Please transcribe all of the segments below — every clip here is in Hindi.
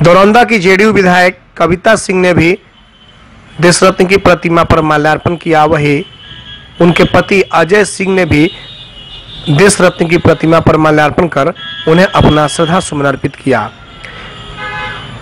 दरौंदा की जेडीयू विधायक कविता सिंह ने भी देश रत्न की प्रतिमा पर माल्यार्पण किया। वहीं उनके पति अजय सिंह ने भी देश रत्न की प्रतिमा पर माल्यार्पण कर उन्हें अपना श्रद्धा सुमन अर्पित किया।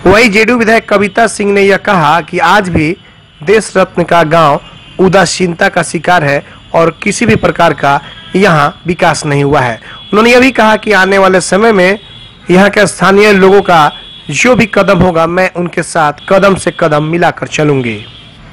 वहीं जेडीयू विधायक कविता सिंह ने यह कहा कि आज भी देश रत्न का गांव उदासीनता का शिकार है और किसी भी प्रकार का यहां विकास नहीं हुआ है। उन्होंने यह भी कहा कि आने वाले समय में यहां के स्थानीय लोगों का जो भी कदम होगा मैं उनके साथ कदम से कदम मिलाकर चलूंगी।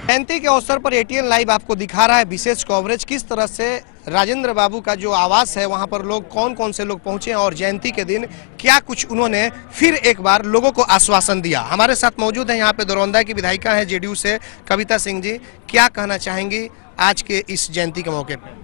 जयंती के अवसर पर एटीएन लाइव आपको दिखा रहा है विशेष कवरेज, किस तरह से राजेंद्र बाबू का जो आवास है वहां पर लोग कौन से लोग पहुंचे हैं और जयंती के दिन क्या कुछ उन्होंने फिर एक बार लोगों को आश्वासन दिया। हमारे साथ मौजूद है यहाँ पे दरौंदा की विधायिका है जेडीयू से कविता सिंह जी, क्या कहना चाहेंगी आज के इस जयंती के मौके पर?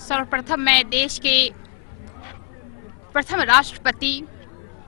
सर्वप्रथम मैं देश के प्रथम राष्ट्रपति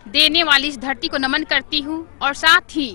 देने वाली इस धरती को नमन करती हूं और साथ ही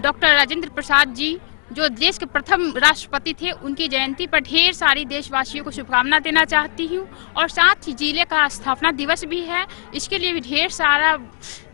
डॉक्टर राजेंद्र प्रसाद जी जो देश के प्रथम राष्ट्रपति थे उनकी जयंती पर ढेर सारी देशवासियों को शुभकामना देना चाहती हूं और साथ ही जिले का स्थापना दिवस भी है, इसके लिए भी ढेर सारा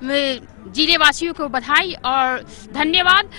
जिले वासियों को बधाई और धन्यवाद।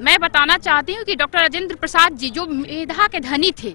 मैं बताना चाहती हूं कि डॉक्टर राजेंद्र प्रसाद जी जो मेधा के धनी थे,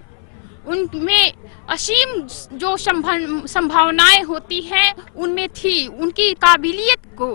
उनमें असीम जो संभावनाएं होती हैं उनमें थी। उनकी काबिलियत को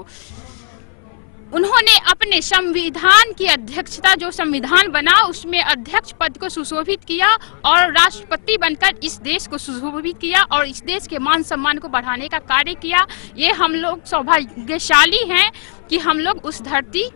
उन्होंने अपने संविधान की अध्यक्षता, जो संविधान बना उसमें अध्यक्ष पद को सुशोभित किया और राष्ट्रपति बनकर इस देश को सुशोभित किया और इस देश के मान सम्मान को बढ़ाने का कार्य किया। ये हम लोग सौभाग्यशाली हैं कि हम लोग उस धरती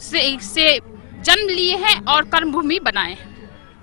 से जन्म लिए हैं और कर्मभूमि बनाए हैं।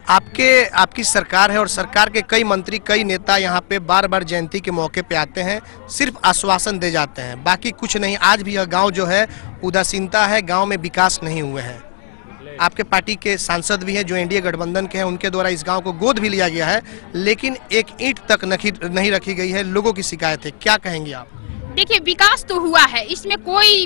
आपकी सरकार है और सरकार के कई मंत्री कई नेता यहाँ पे बार बार जयंती के मौके पे आते हैं, सिर्फ आश्वासन दे जाते हैं, बाकी कुछ नहीं। आज भी यह गांव जो है उदासीनता है, गांव में विकास नहीं हुए हैं। आपके पार्टी के सांसद भी हैं जो एनडीए गठबंधन के हैं, उनके द्वारा इस गांव को गोद भी लिया गया है, लेकिन एक ईंट तक नहीं रखी गई है। लोगों की शिकायत है, क्या कहेंगे आप? देखिए, विकास तो हुआ है, इसमें कोई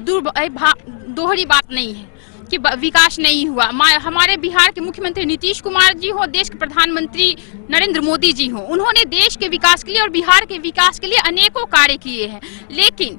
दोहरी बात नहीं है कि विकास नहीं हुआ। हमारे बिहार के मुख्यमंत्री नीतीश कुमार जी हो, देश के प्रधानमंत्री नरेंद्र मोदी जी हो, उन्होंने देश के विकास के लिए और बिहार के विकास के लिए अनेकों कार्य किए हैं। लेकिन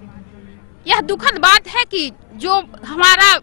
यह दुखद बात है कि जो हमारा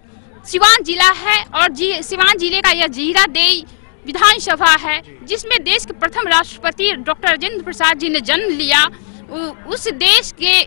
सिवान जिला है और सिवान जिले का यह जीरादेई विधानसभा है जिसमें देश के प्रथम राष्ट्रपति डॉक्टर राजेंद्र प्रसाद जी ने जन्म लिया, उस देश के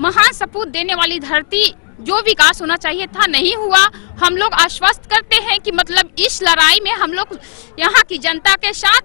महान सपूत देने वाली धरती जो विकास होना चाहिए था नहीं हुआ। हम लोग आश्वस्त करते हैं कि मतलब इस लड़ाई में हम लोग यहाँ की जनता के साथ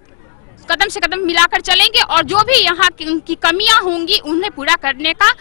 कदम से कदम मिलाकर चलेंगे और जो भी यहाँ की कमियां होंगी उन्हें पूरा करने का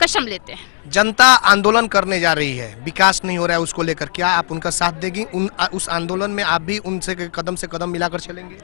कसम लेते हैं। जनता आंदोलन करने जा रही है, विकास नहीं हो रहा है, उसको लेकर क्या आप उनका साथ देगी? उस आंदोलन में आप भी उनसे कदम से कदम मिलाकर चलेंगे?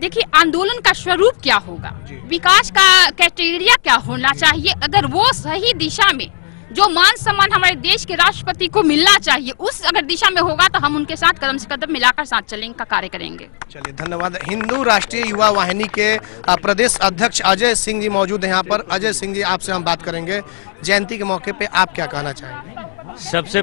देखिए, आंदोलन का स्वरूप क्या होगा, विकास का क्राइटेरिया क्या होना चाहिए, अगर वो सही दिशा में जो मान सम्मान हमारे देश के राष्ट्रपति को मिलना चाहिए उस अगर दिशा में होगा तो हम उनके साथ कदम से कदम मिलाकर साथ चलेंगे का कार्य करेंगे। चलिए, धन्यवाद। हिंदू राष्ट्रीय युवा वाहिनी के प्रदेश अध्यक्ष अजय सिंह जी मौजूद हैं यहाँ पर। अजय सिंह जी, आपसे हम बात करेंगे, जयंती के मौके पे आप क्या कहना चाहेंगे? सबसे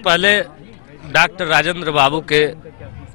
पहले डॉक्टर राजेंद्र बाबू के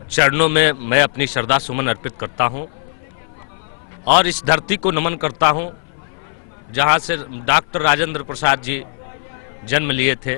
चरणों में मैं अपनी श्रद्धा सुमन अर्पित करता हूँ और इस धरती को नमन करता हूँ जहाँ से डॉक्टर राजेंद्र प्रसाद जी जन्म लिए थे।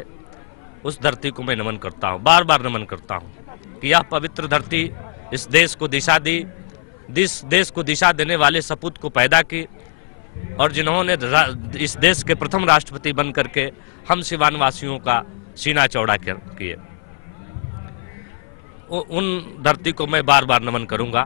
उस धरती को मैं नमन करता हूँ, बार बार नमन करता हूँ कि यह पवित्र धरती इस देश को दिशा दी, देश को दिशा देने वाले सपूत को पैदा की और जिन्होंने इस देश के प्रथम राष्ट्रपति बन करके हम सिवान वासियों का सीना चौड़ा किए, उन धरती को मैं बार बार नमन करूँगा।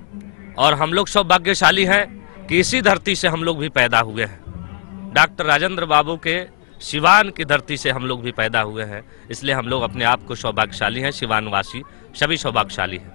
और हम लोग सौभाग्यशाली हैं कि इसी धरती से हम लोग भी पैदा हुए हैं। डॉक्टर राजेंद्र बाबू के सिवान की धरती से हम लोग भी पैदा हुए हैं, इसलिए हम लोग अपने आप को सौभाग्यशाली हैं। सिवानवासी सभी सौभाग्यशाली हैं।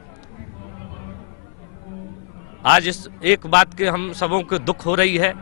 आज इस एक बात के हम सबों को दुख हो रही है,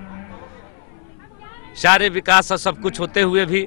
सारे विकास और सब कुछ होते हुए भी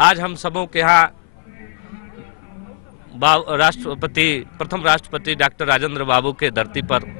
आज हम सबों के यहाँ प्रथम राष्ट्रपति डॉक्टर राजेंद्र बाबू के धरती पर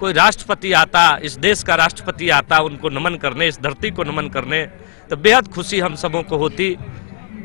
कोई राष्ट्रपति आता, इस देश का राष्ट्रपति आता उनको नमन करने, इस धरती को नमन करने, तो बेहद खुशी हम सबों को होती।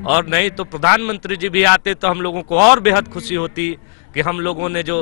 और नहीं तो प्रधानमंत्री जी भी आते तो हम लोगों को और बेहद खुशी होती कि हम लोगों ने जो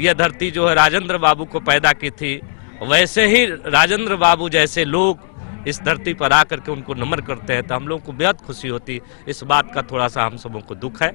यह धरती जो है राजेंद्र बाबू को पैदा की थी, वैसे ही राजेंद्र बाबू जैसे लोग इस धरती पर आकर के उनको नमन करते हैं तो हम लोग को बेहद खुशी होती। इस बात का थोड़ा सा हम सबों को दुख है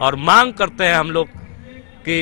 और मांग करते हैं हम लोग कि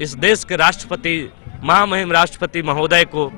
इस देश के राष्ट्रपति महामहिम राष्ट्रपति महोदय को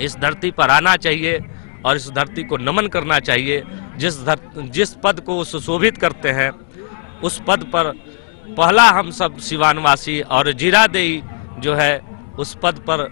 इस धरती पर आना चाहिए और इस धरती को नमन करना चाहिए। जिस पद को सुशोभित करते हैं उस पद पर पहला हम सब सिवानवासी और जीरादेई जो है उस पद पर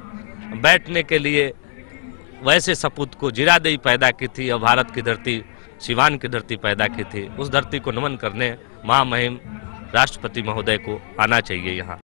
बैठने के लिए वैसे सपूत को जीरादेई पैदा की थी और भारत की धरती सिवान की धरती पैदा की थी। उस धरती को नमन करने महामहिम राष्ट्रपति महोदय को आना चाहिए यहाँ।